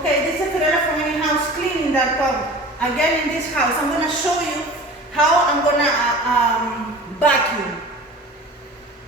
Okay, this is Fiorella from anyhousecleaning.com. Again, in this house, I'm gonna show you how I'm gonna vacuum.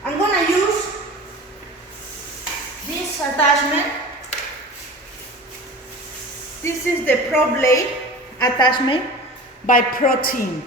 I'm gonna use this attachment. This is the Pro Blade attachment by Protein.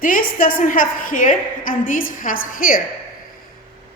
This doesn't have hair and this has hair.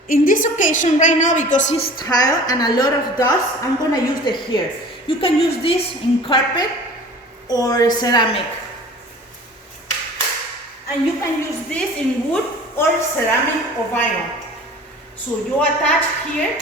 In this occasion right now, because it's tile and a lot of dust, I'm gonna use the hair. You can use this in carpet or ceramic. And you can use this in wood or ceramic or vinyl. So you attach here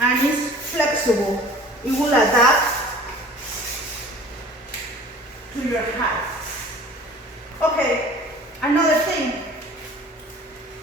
and it's flexible. It will adapt to your house. Okay, another thing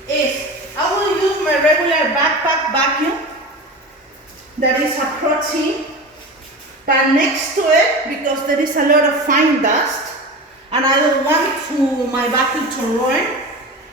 is I will use my regular backpack vacuum that is a Protein, but next to it, because there is a lot of fine dust and I don't want my vacuum to ruin,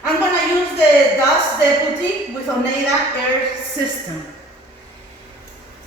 I'm gonna use the Dust Deputy with Oneida Air System.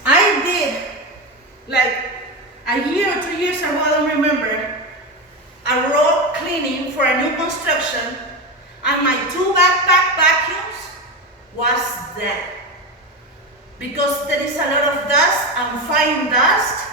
I did like a year or 2 years ago, I don't remember, a raw cleaning for a new construction, and my 2 backpack vacuums was dead. Because there is a lot of dust and fine dust,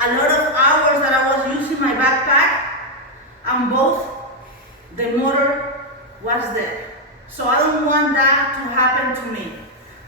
a lot of hours that I was using my backpack, and both the motor was dead. So I don't want that to happen to me.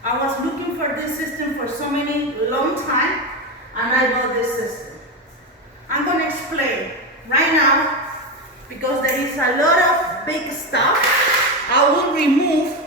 I was looking for this system for so many long time, and I bought this system. I'm gonna explain right now, because there is a lot of big stuff. I will remove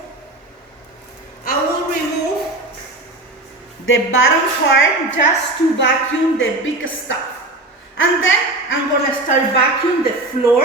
the bottom part just to vacuum the big stuff. And then I'm gonna start vacuuming the floor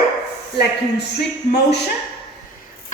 like in sweep motion.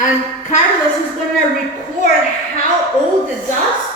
And Carlos is gonna record how all the dust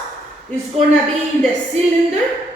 is gonna be in the cylinder.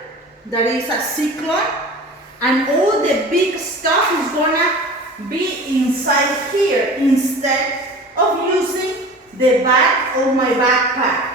That is a cyclone. And all the big stuff is gonna be inside here instead of using the back of my backpack.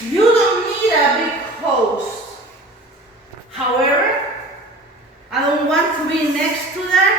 You don't need a big hose. However, I don't want to be next to that,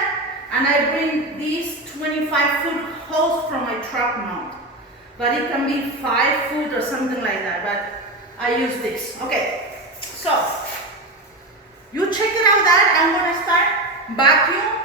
and I bring this 25-foot hose from my truck mount. But it can be 5 foot or something like that, but I use this. Okay, so you check it out that I'm gonna start vacuum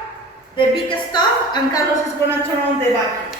the big stuff, and Carlos is gonna turn on the vacuum.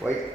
Wait.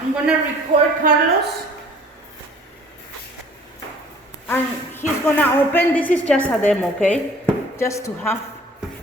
I'm gonna record Carlos, and he's gonna open. This is just a demo, okay? Just to have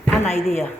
an idea.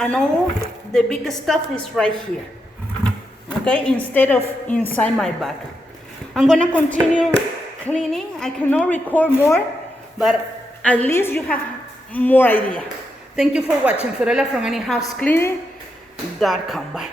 and all the big stuff is right here. Okay, instead of inside my bag. I'm gonna continue cleaning. I cannot record more, but at least you have more idea. Thank you for watching. Fiorella from AnyHouseCleaning.com. Bye.